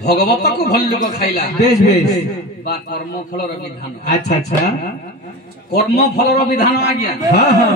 भगवत को भल्लुक खाइला बेश बेश बा कर्म फलर विधान। अच्छा अच्छा कर्म फलर विधान आज्ञा। हाँ हाँ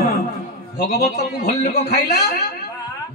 भगवत को भल्लुक खाइला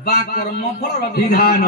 बा कर्म फलर विधान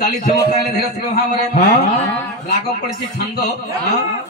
चली ताले धीरे धीरे भाव रे हाँ राग पड़छि छंद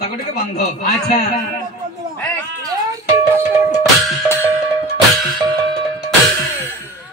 ताको टिके बांध। अच्छा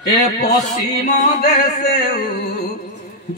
ए पश्चिम देशे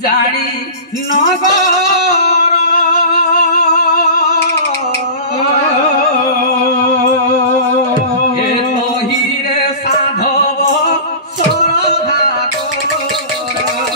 जानी नगर ए तोहिरे साधव सरधा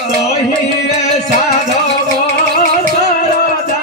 तोहिरे साधव सरधा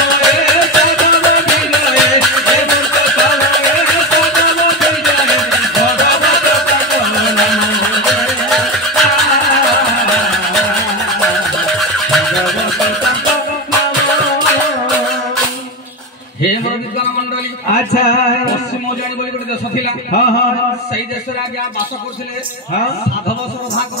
अच्छा पश्चिम जानी बोली गोटे देश थिला। हाँ हाँ सही देश रे आज्ञा बास करथिले हाँ साधव सरधाकर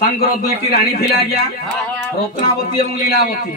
तांकर दुईटी रानी थिला आज्ञा रत्नावती एवं लीलावती।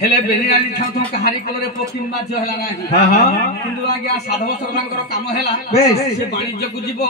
हेले बेनी रानी ठाउ कहारी कोलरे पश्चिम बाध्य हला नाही। हाँ हाँ किंतु आज्ञा साधव सरधाकर काम हेला बेश से वाणिज्य को जीवो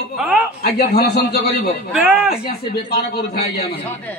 आज्ञा धन संचय करिवो आज्ञा से व्यापार करूथा आज्ञा माने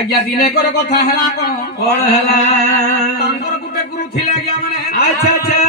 आज्ञा दिने कर कथा हेला कोन हला तांकर गुटे गुरु थिला आज्ञा माने। अच्छा अच्छा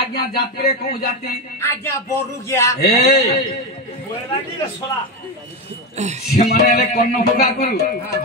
आज्ञा जाति रे कहू जाति आज्ञा बोलू गया ए बैरागी रे सोला सेमाने हेले कन्न फुका करू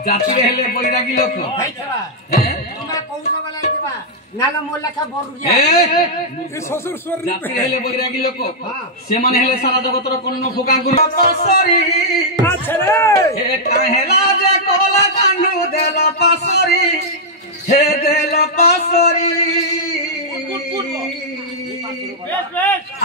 जाति रे हेले बैरागी लोक भाईथबा ए तुमा कहू वाला देबा नाला मोला का बोलू गया ए ससुर स्वर जाति रे हेले बैरागी लोक सेमाने हेले सारा जगतर कन्न फुका करू पासरी अच्छा रे हे काहेला जे कोला कान्हू देल पासरी हे देल पासरी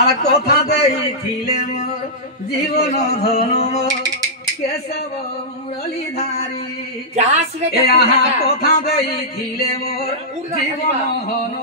আর কথা দেইছিলে মোর জীবন ধন কেশব মুরলী ধারী এ আহা কথা দেইছিলে মোর জীবন ধন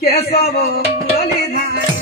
কেশব মুরলী ধারী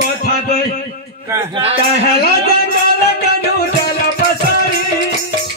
কথা দই कहला जंगल कनु चल पसरी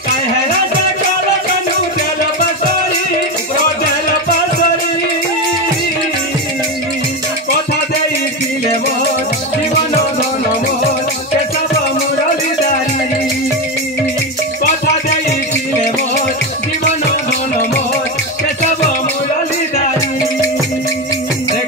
कहला जंगल कनु चल पसरी चल पसरी কথা দেইছিলে মোর জীবন ধন মোর কেশব মুরলী ধারী কথা দেইছিলে মোর জীবন ধন মোর কেশব মুরলী ধারী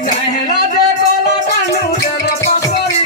कहला जे कोला कान्हू देल पासरी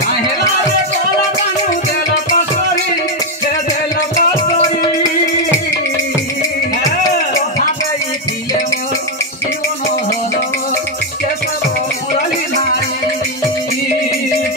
कहला जे कोला कान्हू देल पासरी हे देल पासरी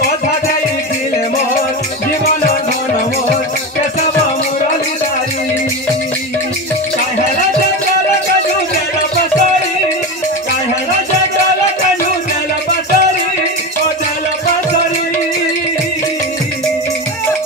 কথা দেইছিলে মোর জীবন ধন কেশব মুরলী ধারী কথা দেইছিলে মোর জীবন ধন মোর কেশব মুরলী ধারী কাহেলা জঙ্গল কনু দেল পসরি কাহেলা জঙ্গল কনু দেল পসরি ও দেল পসরি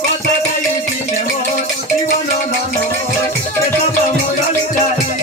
কথা দেইছিলে মোর জীবন ধন মোর কেশব মুরলী ধারী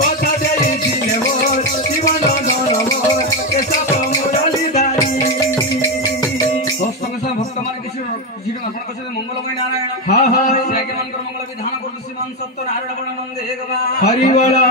কথা দেইছিলে মোর জীবন ধন মোর কেশব মুরলী ধারী भक्त मान किसी मंगलमय नारायण हाँ हाँ मंगल विधान कर श्रीमान सत्य नारायण बणानंद एक हरि बोला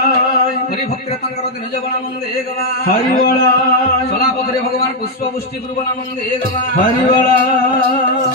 हरि भक्त दिन बणानंद एक हरि बोला चलापथरे भगवान पुष्प पुष्टि गुरु बणानंद एक हरि बोला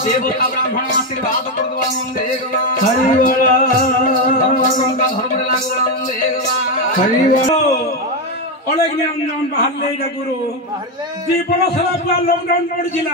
देवता ब्राह्मण आशीर्वाद कर बणानंद एक हरि बोला धर्म का धर्म लागू बणानंद एक हरि बोला অনেক নিয়ম বাহারলে এটা গুরু 2 বছর সারা পুরা লকডাউন পড়ছিল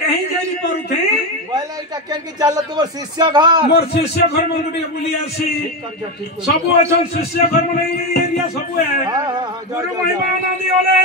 कहीं जाई परुथे बोला इटा केन के चाल तोर शिष्य घर मोर शिष्य घर मन गुटी बुली आसी सब अछन शिष्य घर मन एरिया सब है गुरु महिमा नदी ओले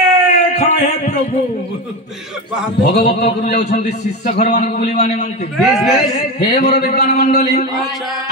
खाए प्रभु भगवत गुरु जाउछंती शिष्य घर मान बुली माने मानते बेस बेस हे मोर विद्वान मंडली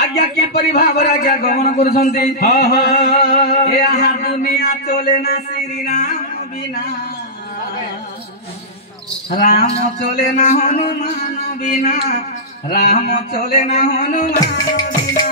आज्ञा की परिभावर आज्ञा गमन करूछंती हां हां ए आहा दुनिया चले ना श्री राम बिना राम चले ना हनुमान बिना राम चले ना हनुमान बिना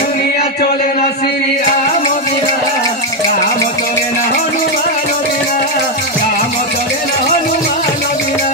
दुनिया चले ना श्री राम बिना राम चले ना हनुमान बिना राम चले ना हनुमान बिना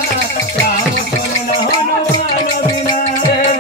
राम चले ना हनुमान बिना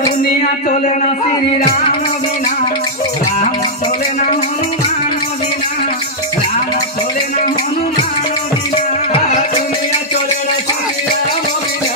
दुनिया चले ना श्री राम बिना राम चले ना हनुमान बिना राम चले ना हनुमान बिना दुनिया चले ना श्री राम बिना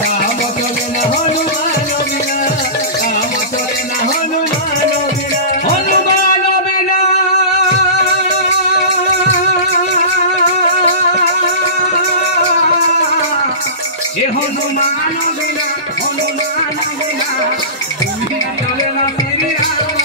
राम चले ना हनुमान बिना राम चले ना हनुमान बिना हनुमान बिना ये हनुमान बिना दुनिया चले ना श्री राम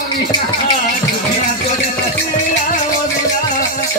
बिना दुनिया चले ना श्री राम बिना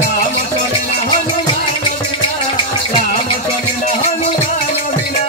राम चले ना हनुमान बिना राम चले ना हनुमान बिना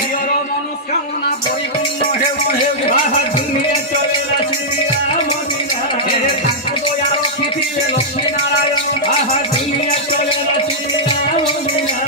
जियर मनोकामना परिपूर्ण हेव हेव दुनिया चले ना श्री राम बिना तांको दया रखिथिले लक्ष्मी नारायण दुनिया चले ना श्री राम बिना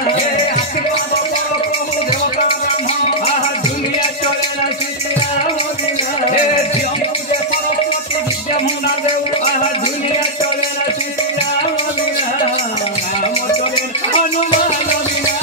आशीर्वाद पर प्रभु देवता ब्रह्म दुनिया चले ना श्री राम बिना जम्बुदे सरस्वती विद्या भंडार देव दुनिया चले ना श्री राम बिना राम चले हनुमान बिना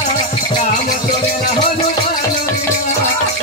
राम चले ना हनुमान बिना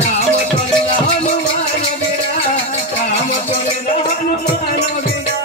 राम चले ना हनुमान बिना राम चले ना हनुमान बिना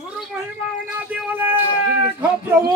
गुरु महिमा नदी ओले खो प्रभु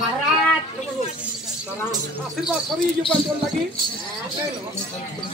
महाराज आशीर्वाद सभी जो बंद लगी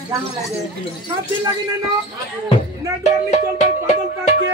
कहां लगे काती लगी ने नो ने डोरली चल पर बादल पाक के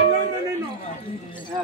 ऑनलाइन रे नो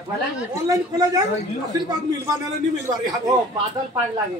बोला ऑनलाइन खोला जा आशीर्वाद मिलवा ने नहीं मिलवा रे हाथ ओ बादल पाग लगे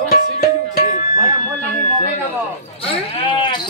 सब सीधे जो छे बोला मोर लगे मोगे जाबो हैं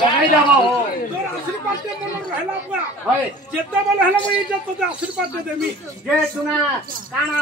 मोगे जाबो हो तोर आशीर्वाद के मन रहला बुआ होय जेते बोले हला मैं इज्जत तो आशीर्वाद दे देमी जे सुना काना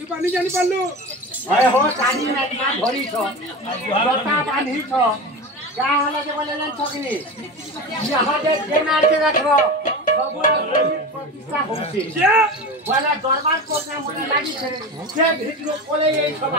ई पानी जानी पालू होय हो कानी ना धरी छो जता बांधी छो क्या हला के बोले न छकनी यहां दे देनार के रखो सब प्रतिष्ठा होची जे बोला दरबार को ना मोने लागी छे जे भितरो कोले ये सब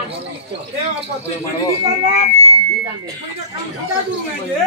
ए आपत्ति नहीं करवा नहीं जाने मैं काम ठुका गुरु है ये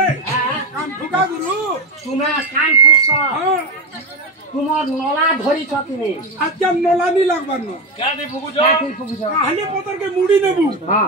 काम ठुका गुरु तुम्हें कान फुकछ हां তোমার নলা ধরি ছকিনি আজকে নলা নি লাগবানো কাটি ফুকুছ কাহলে পতর কে মুড়ি নেবু হ্যাঁ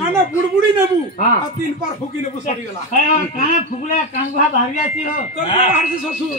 কানা বুড়বুড়ি নেবু হ্যাঁ। আর 3 পার ফুকি নেবু সরি গলা হ্যাঁ কানে ফুকলে কাঙ্গুয়া ভাবি আছি হো তোর বাহার সে শ্বশুর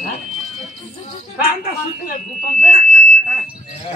কানটা সুতলে ভূতন সে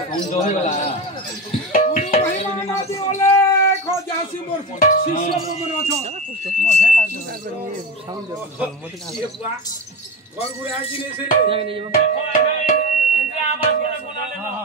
বন্ধ হয়ে গলা গুরু মহিমা না দি ওলে খো যাসি মোর শিষ্য মনে আছো ये बुआ घर घुरे आकी ने से इंदिरा आवास बने बनाले हां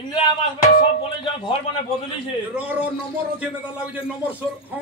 इंदिरा आवास बने सब बोले जो घर बने बदली छे रो नंबर होथे में तो लागु जे नंबर सर हां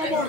नंबर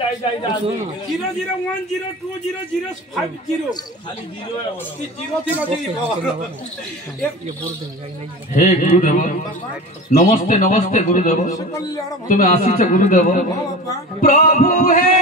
जाई जाई जा 001020050 खाली जीरो है बोलो की जीरो थी नथी हे गुरुदेव नमस्ते नमस्ते गुरुदेव तुम्हें आसीच गुरुदेव प्रभु हे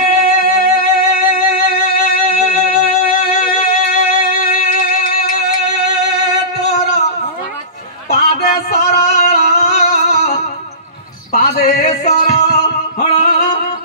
तोरा पादे शरण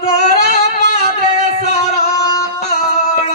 तोरा पादे शरण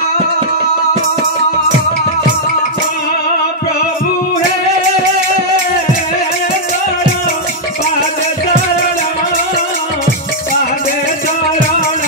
प्रभु हे तोरा पादे शरण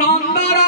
नंदरा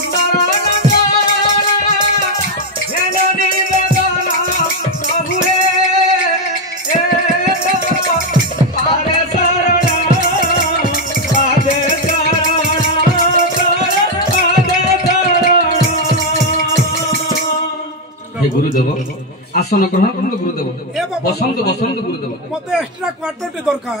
आसन ग्रहण करते गुरुदेव बसंत बसंत गुरुदेव मत एक्स्ट्रा क्वार्टर टे दरकार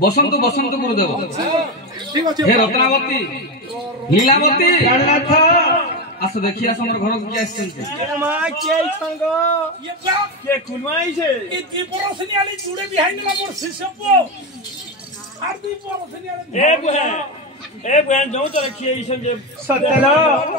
बसंत बसंत गुरुदेव ठीक अछि हे रत्नावती लीलावती गणनाथ आस देखि आस हमर घर के आछन मां के संग ये बा के खुलवाई छे ए दीपरसनी आली जुड़े बिहाइंड ना मोर शिष्यपो आर दीपरसनी आली ए बहन जो तो रखिए ईशन जे सत्यलो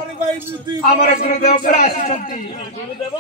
अरे भाई बुद्धि हमर गुरुदेव पर आसीचंती गुरुदेव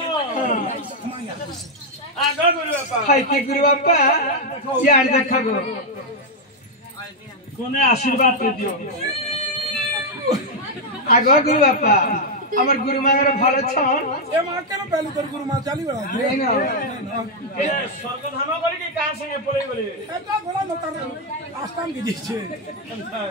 आगो गुरु बापा हाय के गुरु बापा यार देखगो कोने आशीर्वाद दे दियो आगो गुरु बापा हमर गुरु मांगर भलो छन ए मां के पहले तर गुरु मां चाली बड़ा नहीं ना ए स्वर्ग धाम करी के कहां संगे पड़े बोले एटा घोड़ा नतर आस्थान के दिछे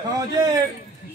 हां जे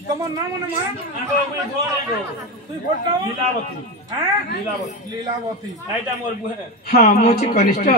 তোমার নাম মানে মা आगो में गोरे गो তুই ফটাও लीलावती হ্যাঁ लीलावती লীলাবতী आइटा मोर बुहे हां मोची कनिष्ठ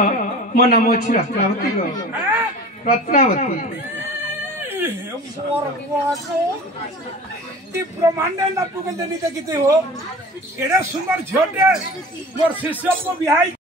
मो नाम अछि रत्नावती गो হ্যাঁ रत्नावती ब्रह्मांडे ना पुगल देनी देखते हो एड़ा सुंदर झोटे मोर शिष्य को बिहाई